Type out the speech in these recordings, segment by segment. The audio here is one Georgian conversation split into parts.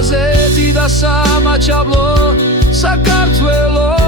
ახალგაზრდა და სამაჩაბლო საქართველოა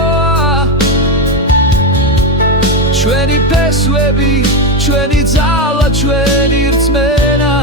ჩვენი ფესვები, ჩვენი ძალა, ჩვენი რწმენა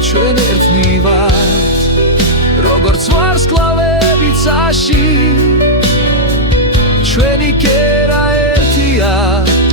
ჩვენ ერთნი ვართ როგორც ვარსკვლავები ცაში ჩვენი კერა ერთია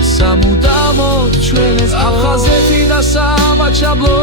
სამუდამოდ ჩვენს ახალგაზრდა და სამაჩაბლო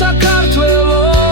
საქართველოა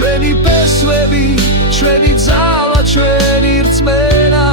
ჩვენი ფესვები, ჩვენი ძალა, ჩვენი რწმენა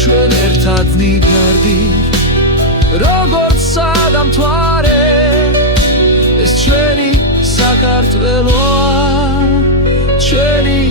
ჩვენ ერთად ნიგარდით როგორც სადამთვარე ეს ჩვენი საქართველოა ჩვენი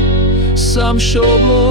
სამშობლო